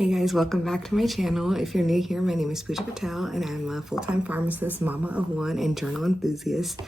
Hey guys, welcome back to my channel. If you're new here, my name is Pooja Patel and I'm a full-time pharmacist, mama of one, and journal enthusiast.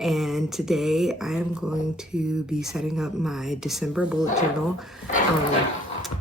And today I am going to be setting up my December bullet journal.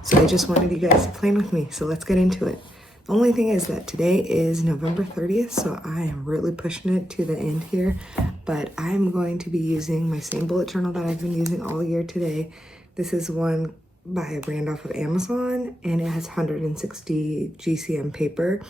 So I just wanted you guys to plan with me, so let's get into it. The only thing is that today is November 30th, so I am really pushing it to the end here. But I'm going to be using my same bullet journal that I've been using all year today. This is one by a brand off of Amazon, and it has 160 GCM paper.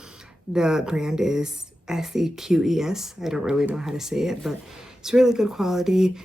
The brand is SEQES. I don't really know how to say it, but it's really good quality,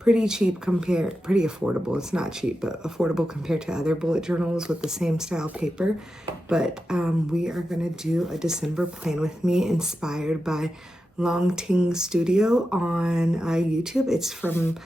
pretty cheap pretty affordable. It's not cheap, but affordable compared to other bullet journals with the same style paper. But we are gonna do a December plan with me inspired by Loo Teng Studio on YouTube. It's from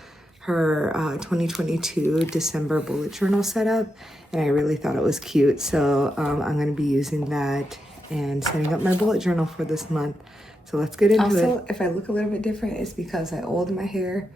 her 2022 December bullet journal setup, and I really thought it was cute. So I'm going to be using that and setting up my bullet journal for this month. So let's get into it. Also, if I look a little bit different, it's because I oiled my hair,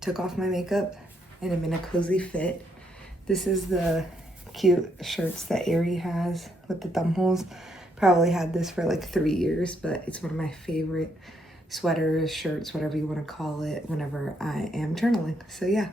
took off my makeup, and I'm in a cozy fit. This is the cute shirts that Aerie has with the thumb holes. Probably had this for like 3 years, but it's one of my favorite sweaters, shirts, whatever you want to call it, whenever I am journaling. So yeah.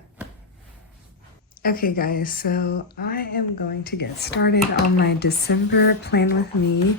Okay guys, so I am going to get started on my December plan with me.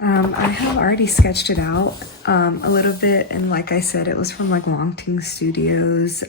I have already sketched it out a little bit, and like I said, it was from like Loo Teng Studios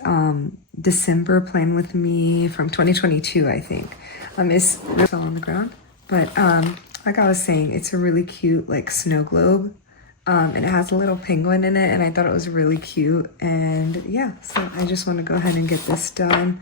December plan with me from 2022, I think. It's fell on the ground, but like I was saying, it's a really cute like snow globe. And it has a little penguin in it, and I thought it was really cute. And yeah, so I just want to go ahead and get this done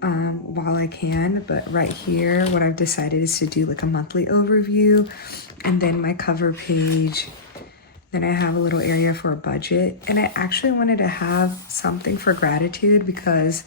while I can. But right here, what I've decided is to do like a monthly overview, and then my cover page. Then I have a little area for a budget. And I actually wanted to have something for gratitude, because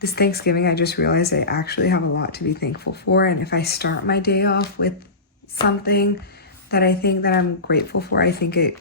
this Thanksgiving, I just realized I actually have a lot to be thankful for. And if I start my day off with something that I think that I'm grateful for, I think it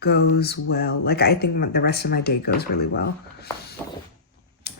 goes well. Like, I think the rest of my day goes really well.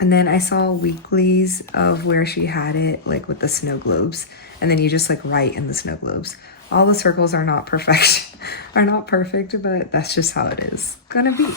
And then I saw weeklies of where she had it, like with the snow globes. And then you just like write in the snow globes. All the circles are not perfect, but that's just how it is gonna be.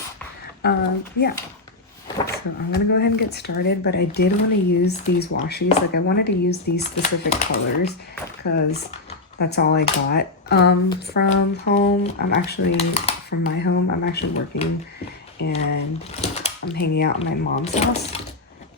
Yeah. So I'm gonna go ahead and get started, but I did want to use these washies. Like, I wanted to use these specific colors because that's all I got from home. From my home, I'm actually working, and I'm hanging out in my mom's house,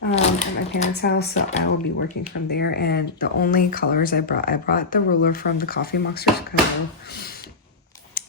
at my parents' house, so I will be working from there. And the only colors I brought the ruler from the Coffee Monsters Co.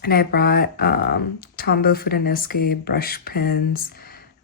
And I brought Tombow Fudenosuke brush pens.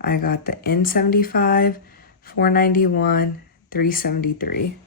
I got the N75, 491, 373.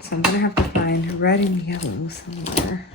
So I'm gonna have to find red and yellow somewhere.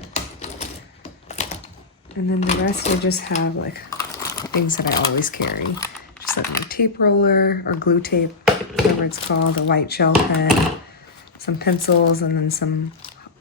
And then the rest I just have like things that I always carry. Just like my tape roller or glue tape, whatever it's called, a white gel pen, some pencils, and then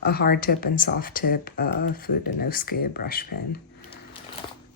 a hard tip and soft tip Fudenosuke brush pen.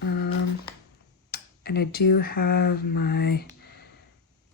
And I do have my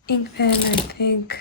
ink pen. I think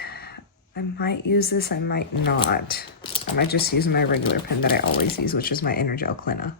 I might use this, I might not. I might just use my regular pen that I always use, which is my Energel Clina.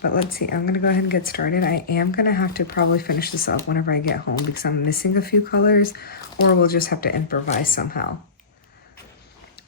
But let's see, I'm gonna go ahead and get started. I am gonna have to probably finish this up whenever I get home because I'm missing a few colors, or we'll just have to improvise somehow.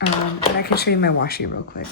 But I can show you my washi real quick.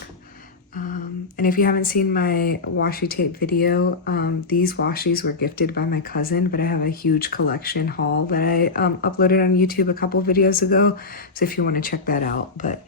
And if you haven't seen my washi tape video, these washies were gifted by my cousin, but I have a huge collection haul that I uploaded on YouTube a couple videos ago. So if you want to check that out, but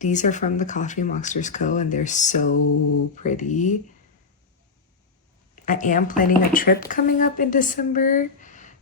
these are from the Coffee Monsters Co. and they're so pretty. I am planning a trip coming up in December.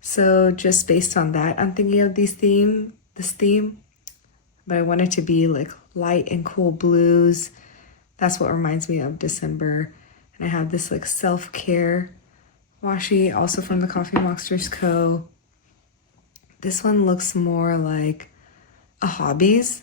So just based on that, I'm thinking of this theme, but I want it to be like light and cool blues. That's what reminds me of December. And I have this like self-care washi, also from the Coffee Monsters Co. This one looks more like a Hobbies.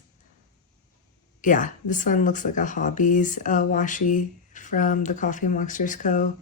Yeah, this one looks like a Hobbies washi from the Coffee Monsters Co.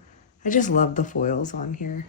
I just love the foils on here.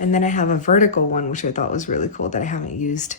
And then I have a vertical one, which I thought was really cool that I haven't used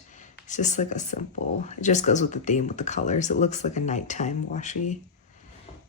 It's just like a simple, it just goes with the theme with the colors. It looks like a nighttime washi.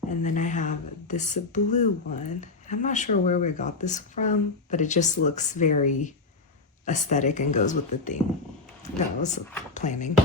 And then I have this blue one. I'm not sure where we got this from, but it just looks very aesthetic and goes with the theme. That was planning.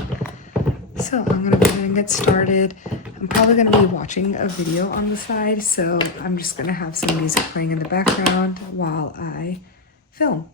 So I'm gonna go ahead and get started. I'm probably gonna be watching a video on the side, so I'm just gonna have some music playing in the background while I film.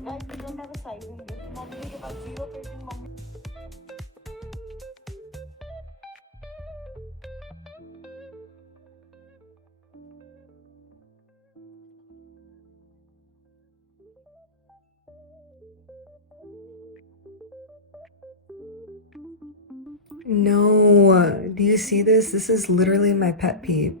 No, do you see this? This is literally my pet peeve.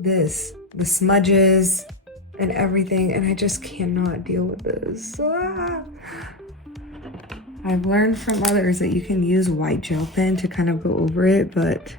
This, the smudges and everything, and I just cannot deal with this. I've learned from others that you can use white gel pen to kind of go over it, but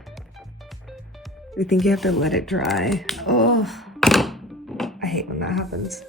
I think you have to let it dry. Oh, I hate when that happens.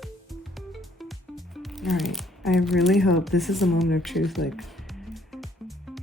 All right, I really hope this is the moment of truth. Like,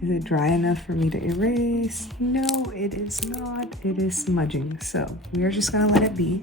is it dry enough for me to erase? No, it is not. It is smudging. So we are just gonna let it be.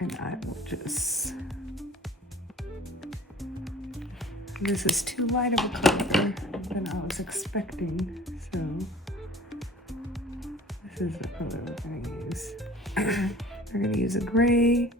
And I will just, this is too light of a color than I was expecting. So this is the color we're gonna use. We're gonna use a gray.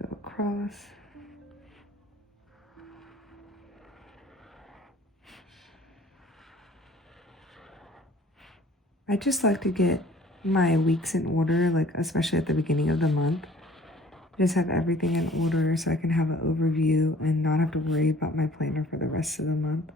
Go across. I just like to get my weeks in order, like especially at the beginning of the month. Just have everything in order so I can have an overview and not have to worry about my planner for the rest of the month.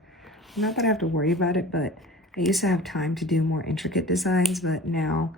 Not that I have to worry about it, but I used to have time to do more intricate designs, but now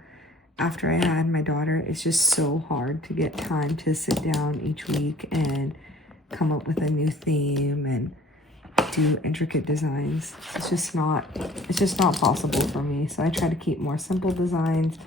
after I had my daughter, it's just so hard to get time to sit down each week and come up with a new theme and do intricate designs. It's just not possible for me. So I try to keep more simple designs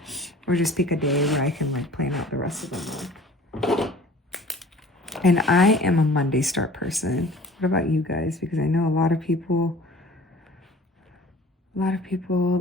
or just pick a day where I can like plan out the rest of the month. And I am a Monday start person. What about you guys? Because I know a lot of people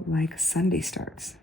like Sunday starts.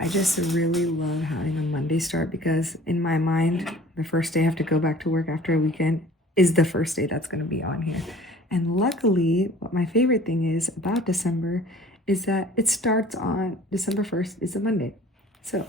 I just really love having a Monday start because in my mind, the first day I have to go back to work after a weekend is the first day that's going to be on here. And luckily, what my favorite thing is about December is that it starts on December 1st. It's a Monday. So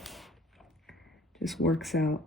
just works out.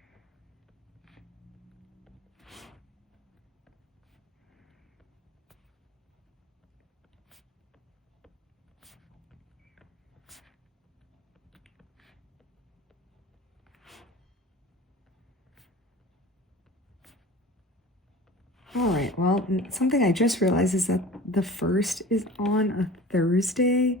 All right, well, something I just realized is that the 1st is on a Thursday.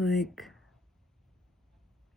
Like,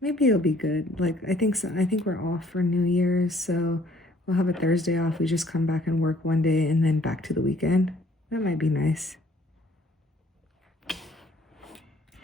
maybe it'll be good. Like, I think so. I think we're off for New Year's, so we'll have a Thursday off. We just come back and work one day and then back to the weekend. That might be nice.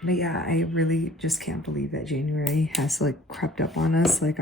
But yeah, I really just can't believe that January has like crept up on us. Like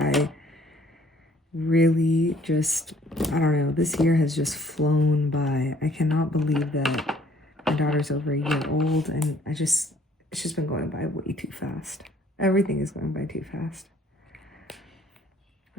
really just, I don't know, this year has just flown by. I cannot believe that my daughter's over a year old, and it's just been going by way too fast. Everything is going by too fast.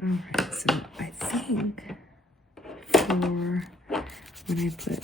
All right, so I think for when I put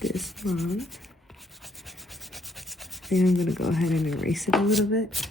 this on, I think I'm gonna go ahead and erase it a little bit.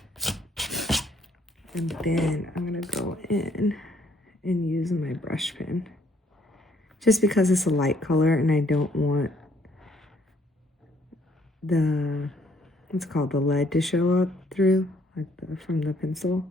And then I'm gonna go in and use my brush pen. Just because it's a light color and I don't want the, what's called, the lead to show up through, like from the pencil.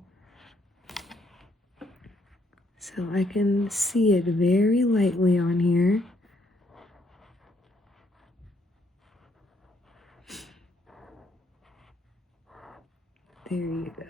So I can see it very lightly on here. There you go.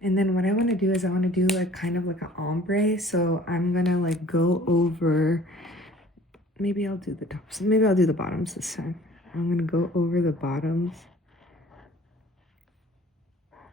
And then what I want to do is I want to do like kind of like an ombre. So I'm gonna like go over, maybe I'll do the tops, maybe I'll do the bottoms this time. I'm gonna go over the bottoms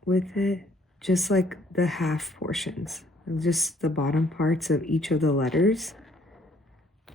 with it, just like the half portions, just the bottom parts of each of the letters,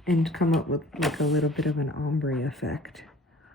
and come up with like a little bit of an ombre effect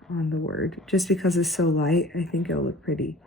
on the word. Just because it's so light, I think it'll look pretty.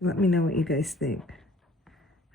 Let me know what you guys think.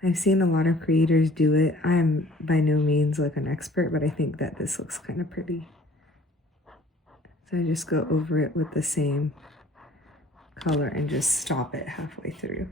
I've seen a lot of creators do it. I am by no means like an expert, but I think that this looks kind of pretty. So I just go over it with the same color and just stop it halfway through.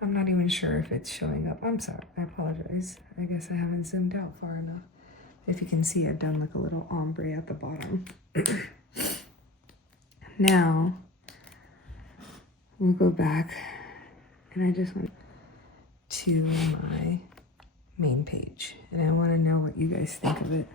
I'm not even sure if it's showing up. I'm sorry, I apologize. I guess I haven't zoomed out far enough. If you can see, I've done like a little ombre at the bottom. Now, we'll go back, and I just went to my main page, and I want to know what you guys think of it.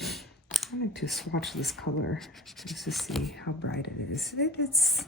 I like to swatch this color just to see how bright it is. It's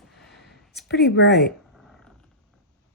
pretty bright,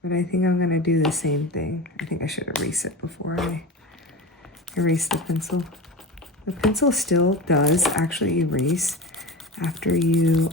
but I think I'm gonna do the same thing. I think I should erase it before I erase the pencil. The pencil still does actually erase after you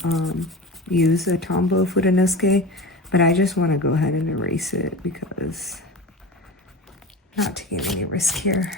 use a Tombow Fudenosuke, but I just want to go ahead and erase it because I'm not taking any risk here.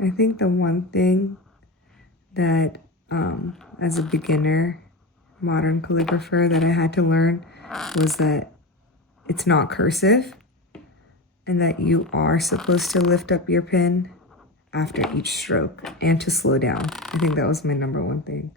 I think the one thing that as a beginner modern calligrapher that I had to learn was that it's not cursive, and that you are supposed to lift up your pen after each stroke and to slow down. I think that was my number one thing.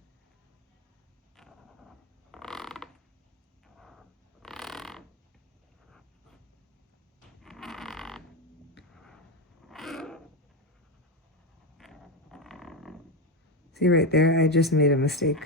See right there, I just made a mistake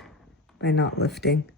by not lifting.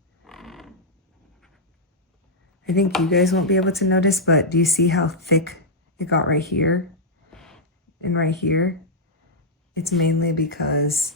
I think you guys won't be able to notice, but do you see how thick it got right here and right here? It's mainly because,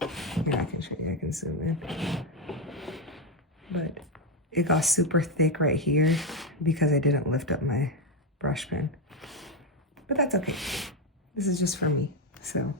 here I can show you, I can zoom in. But it got super thick right here because I didn't lift up my brush pen. But that's okay. This is just for me, so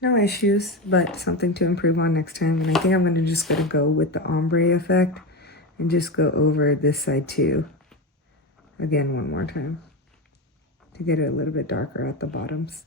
no issues, but something to improve on next time. And I think I'm gonna go with the ombre effect and just go over this side too. Again, one more time to get it a little bit darker at the bottoms.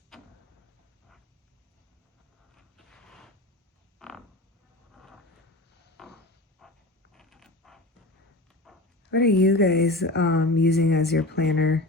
What are you guys using as your planner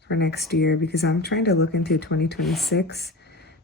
for next year? Because I'm trying to look into 2026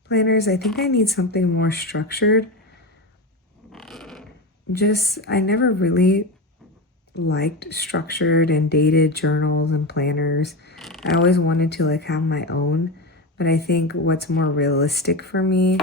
planners. I think I need something more structured. I never really liked structured and dated journals and planners. I always wanted to like have my own, but I think what's more realistic for me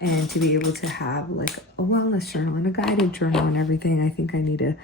and to be able to have like a wellness journal and a guided journal and everything, I think I need to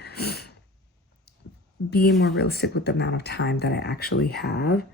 be more realistic with the amount of time that I actually have.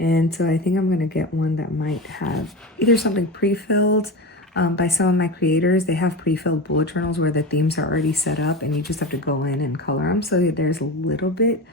And so I think I'm going to get one that might have either something pre-filled by some of my creators. They have pre-filled bullet journals where the themes are already set up and you just have to go in and color them. So there's a little bit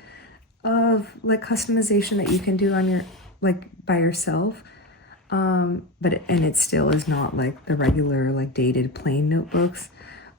of like customization that you can do on your, like by yourself. But it still is not like the regular like dated plain notebooks.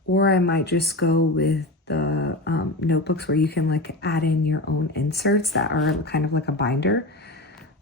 Or I might just go with the notebooks where you can like add in your own inserts that are kind of like a binder.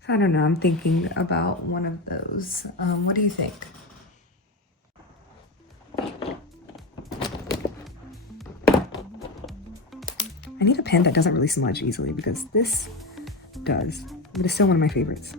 So I don't know, I'm thinking about one of those. What do you think? I need a pen that doesn't really smudge easily because this does, but it's still one of my favorites.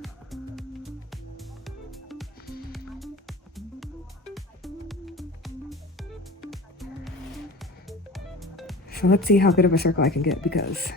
So let's see how good of a circle I can get because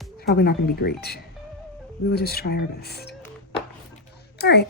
it's probably not going to be great. We will just try our best. All right,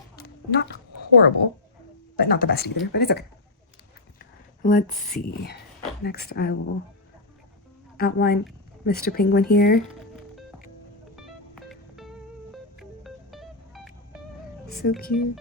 not horrible, but not the best either, but it's okay. Let's see. Next I will outline Mr. Penguin here. So cute.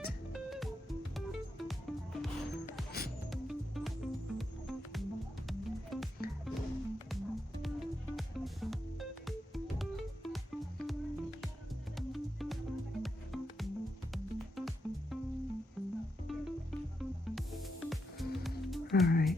All right,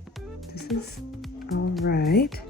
this is all right.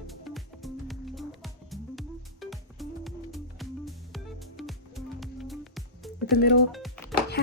With a little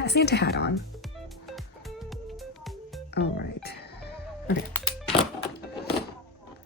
Santa hat on. All right, okay.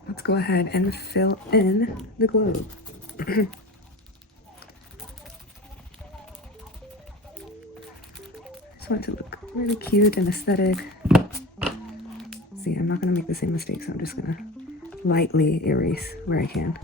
Let's go ahead and fill in the globe. Just want it to look really cute and aesthetic. See, I'm not gonna make the same mistake, so I'm just gonna lightly erase where I can.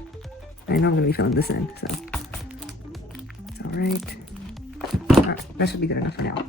I know I'm gonna be filling this in, so it's all right. All right, that should be good enough for now.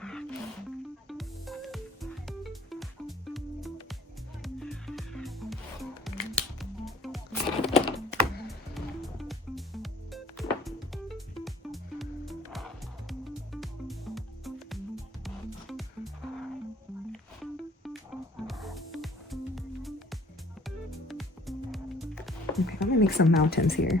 Okay, I'm gonna make some mountains here.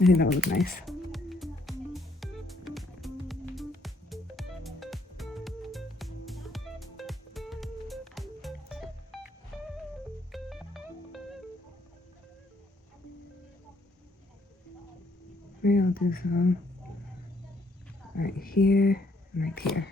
I think that would look nice. Maybe I'll do some right here and right here.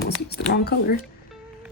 Almost used the wrong color.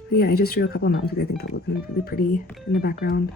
But yeah, I just drew a couple of mountains because I think they'll look really pretty in the background.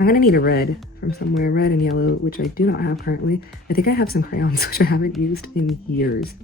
I'm gonna need a red from somewhere, red and yellow, which I do not have currently. I think I have some crayons, which I haven't used in years.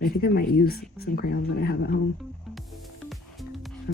I think I might use some crayons that I have at home.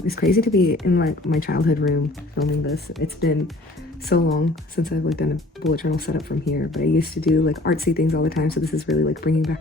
It's crazy to be in like my childhood room filming this. It's been so long since I've like done a bullet journal setup from here, but I used to do like artsy things all the time, so this is really like bringing back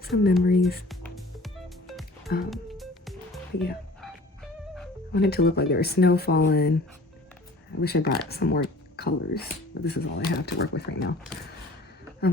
some memories. But yeah, I wanted to look like there was snow falling. I wish I brought some more colors, but this is all I have to work with right now.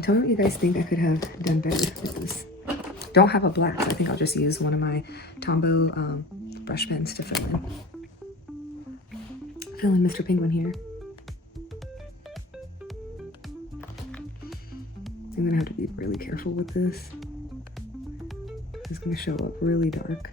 Tell me what you guys think I could have done better with this. Don't have a black, so I think I'll just use one of my Tombow brush pens to fill in. Fill in Mr. Penguin here. I'm gonna have to be really careful with this. It's gonna show up really dark.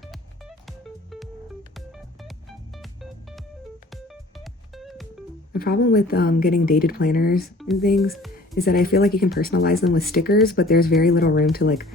The problem with getting dated planners and things is that I feel like you can personalize them with stickers, but there's very little room to like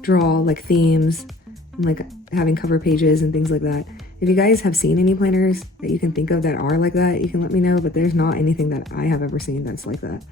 draw like themes and like having cover pages and things like that. If you guys have seen any planners that you can think of that are like that, you can let me know, but there's not anything that I have ever seen that's like that.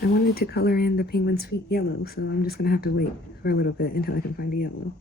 I wanted to color in the penguin's feet yellow, so I'm just gonna have to wait for a little bit until I can find a yellow.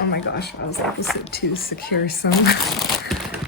Oh my gosh, I was supposed to secure some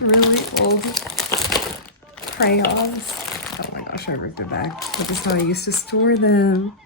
really old crayons. Oh my gosh, I ripped it back. But this is how I used to store them.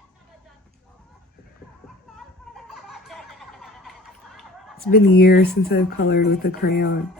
It's been years since I've colored with a crayon.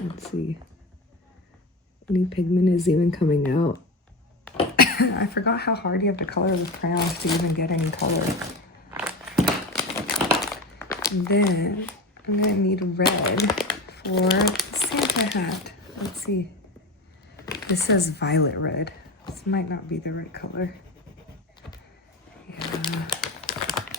Let's see. Any pigment is even coming out. I forgot how hard you have to color with crayons to even get any color. And then I'm gonna need red for Santa hat. Let's see. This says violet red. This might not be the right color. Yeah.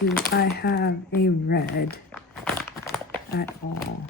Do I have a red at all?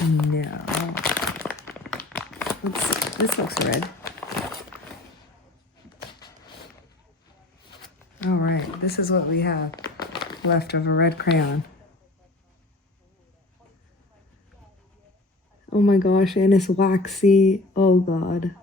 No. This looks red. All right, this is what we have left of a red crayon. Oh my gosh, and it's waxy. Oh God.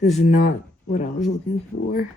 This is not what I was looking for.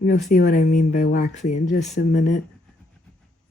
You'll see what I mean by waxy in just a minute.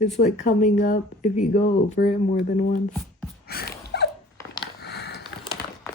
It's like coming up if you go over it more than once.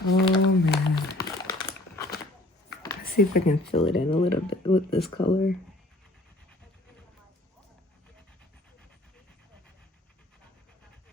Oh man. Let's see if I can fill it in a little bit with this color.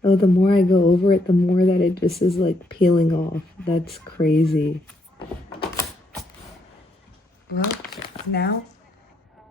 Oh, the more I go over it, the more that it just is like peeling off. That's crazy. Well, now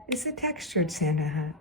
it's a textured Santa hat.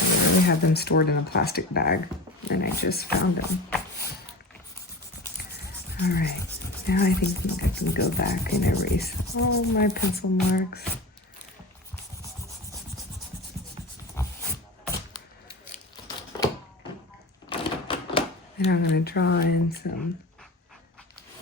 I really had them stored in a plastic bag, and I just found them. All right, now I think I can go back and erase all my pencil marks. And I'm gonna draw in some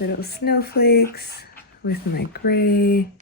little snowflakes with my gray.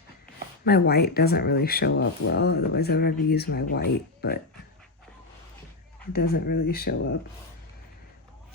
My white doesn't really show up well, otherwise I would have used my white, but it doesn't really show up.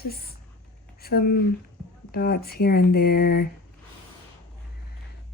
Just some dots here and there.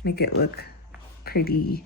Make it look pretty.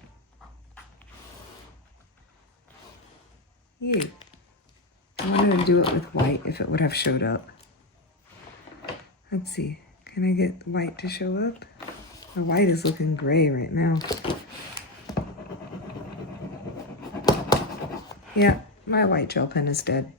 Yeah. I wanted to do it with white if it would have showed up. Let's see. Can I get the white to show up? The white is looking gray right now. Yeah, my white gel pen is dead.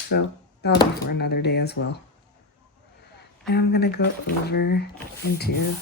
So that'll be for another day as well. Now I'm gonna go over into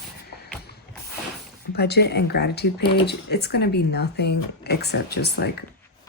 budget and gratitude page. It's gonna be nothing except just like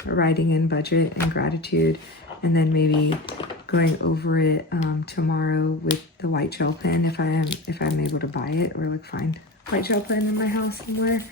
writing in budget and gratitude, and then maybe going over it tomorrow with the white gel pen if I'm able to buy it or like find white gel pen in my house somewhere,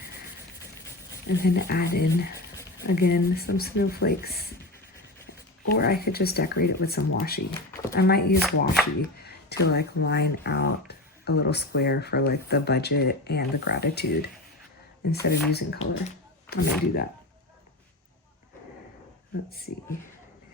and then add in again some snowflakes, or I could just decorate it with some washi. I might use washi to like line out a little square for like the budget and the gratitude instead of using color. I'm gonna do that. Let's see.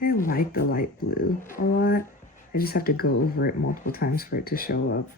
I like the light blue a lot. I just have to go over it multiple times for it to show up,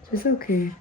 which is okay.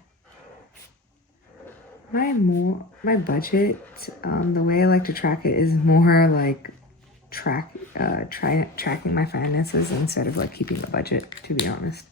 My budget, the way I like to track it is more like tracking my finances instead of like keeping a budget, to be honest.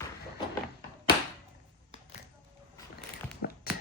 But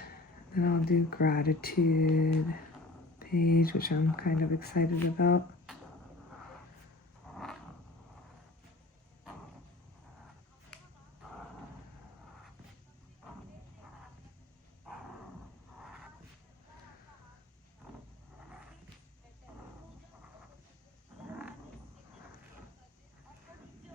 then I'll do gratitude page, which I'm kind of excited about.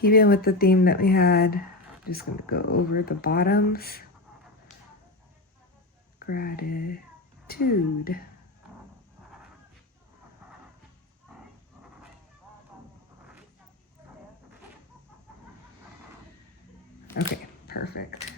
Keeping with the theme that we had, I'm just going to go over the bottoms. Gratitude. gratitude. Okay, perfect.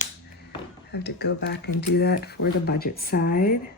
I have to go back and do that for the budget side.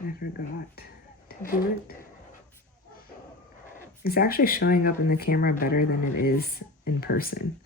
I forgot to do it. It's actually showing up in the camera better than it is in person,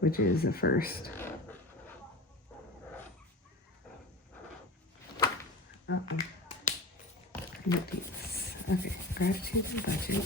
which is a first. Okay, gratitude and budget.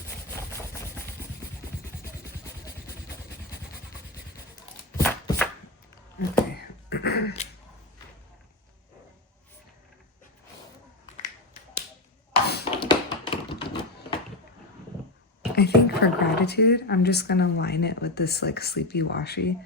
Okay. I think for gratitude, I'm just gonna line it with this like sleepy washi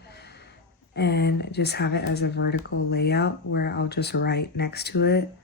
and just have it as a vertical layout where I'll just write next to it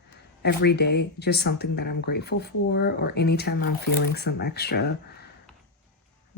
every day, just something that I'm grateful for, or anytime I'm feeling some extra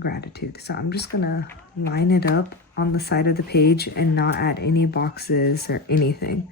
gratitude. So I'm just gonna line it up on the side of the page and not add any boxes or anything.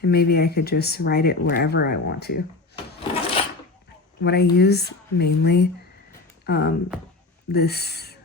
And maybe I could just write it wherever I want to. What I use mainly, this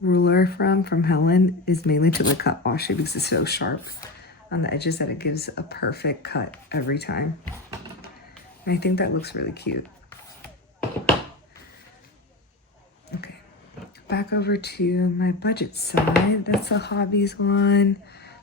ruler from Helen, is mainly to like cut washi because it's so sharp on the edges that it gives a perfect cut every time. And I think that looks really cute. Okay, back over to my budget side. That's a hobbies one.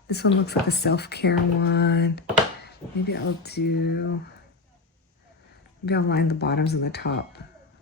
This one looks like a self-care one. Maybe I'll line the bottoms and the top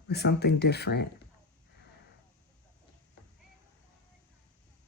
with something different.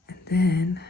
And then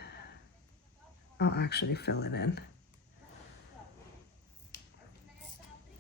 I'll actually fill it in.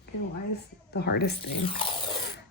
Okay, why is the hardest thing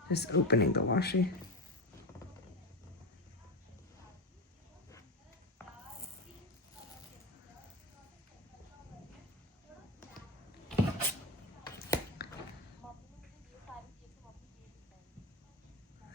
just opening the washi?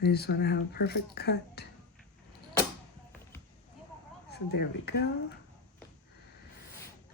I just want to have a perfect cut. So there we go.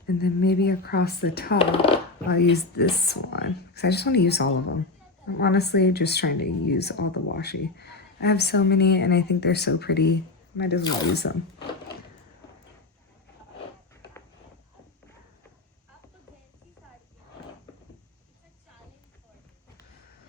And then maybe across the top, I'll use this one because I just want to use all of them. I'm honestly just trying to use all the washi. I have so many and I think they're so pretty. Might as well use them.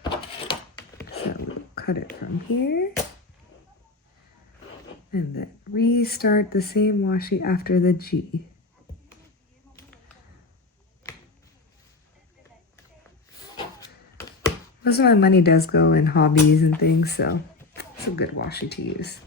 So we'll cut it from here. And then restart the same washi after the G. Most of my money does go in hobbies and things, so it's a good washi to use.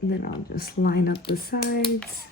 And then I'll just line up the sides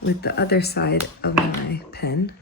with the other side of my pen.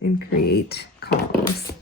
And create columns.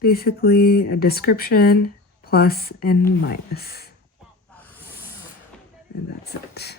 Basically a description, plus and minus. And that's it.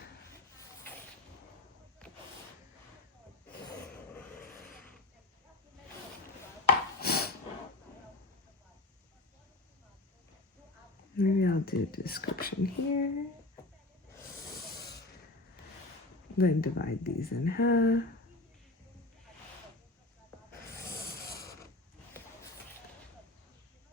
Maybe I'll do description here. Then divide these in half.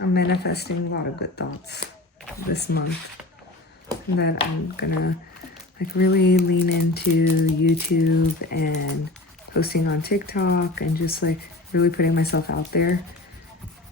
I'm manifesting a lot of good thoughts this month that I'm gonna like really lean into YouTube and posting on TikTok and just like really putting myself out there.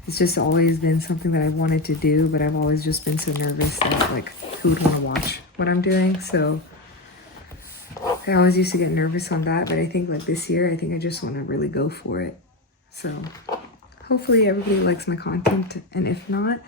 It's just always been something that I wanted to do, but I've always just been so nervous that like who would want to watch what I'm doing. So I always used to get nervous on that, but I think like this year, I think I just want to really go for it. So hopefully everybody likes my content, and if not,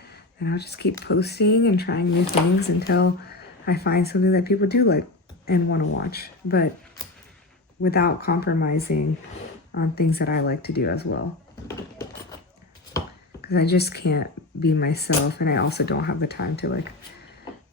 then I'll just keep posting and trying new things until I find something that people do like and want to watch, but without compromising on things that I like to do as well. Because I just can't be myself, and I also don't have the time to like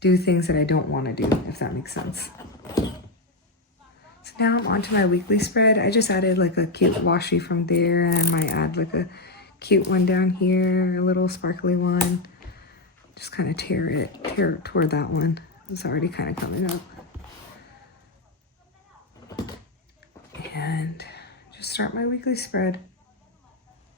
do things that I don't want to do, if that makes sense. So now I'm on to my weekly spread. I just added like a cute washi from there, and I might add like a cute one down here, a little sparkly one. Just kind of tear it toward that one. It's already kind of coming up. And just start my weekly spread.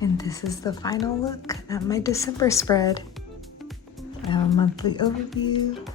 And this is the final look at my December spread. I have a monthly overview,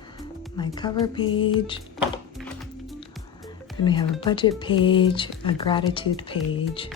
my cover page, and we have a budget page, a gratitude page,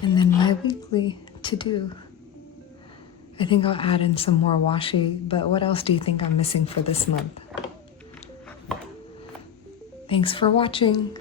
and then my weekly to-do. I think I'll add in some more washi, but what else do you think I'm missing for this month? Thanks for watching.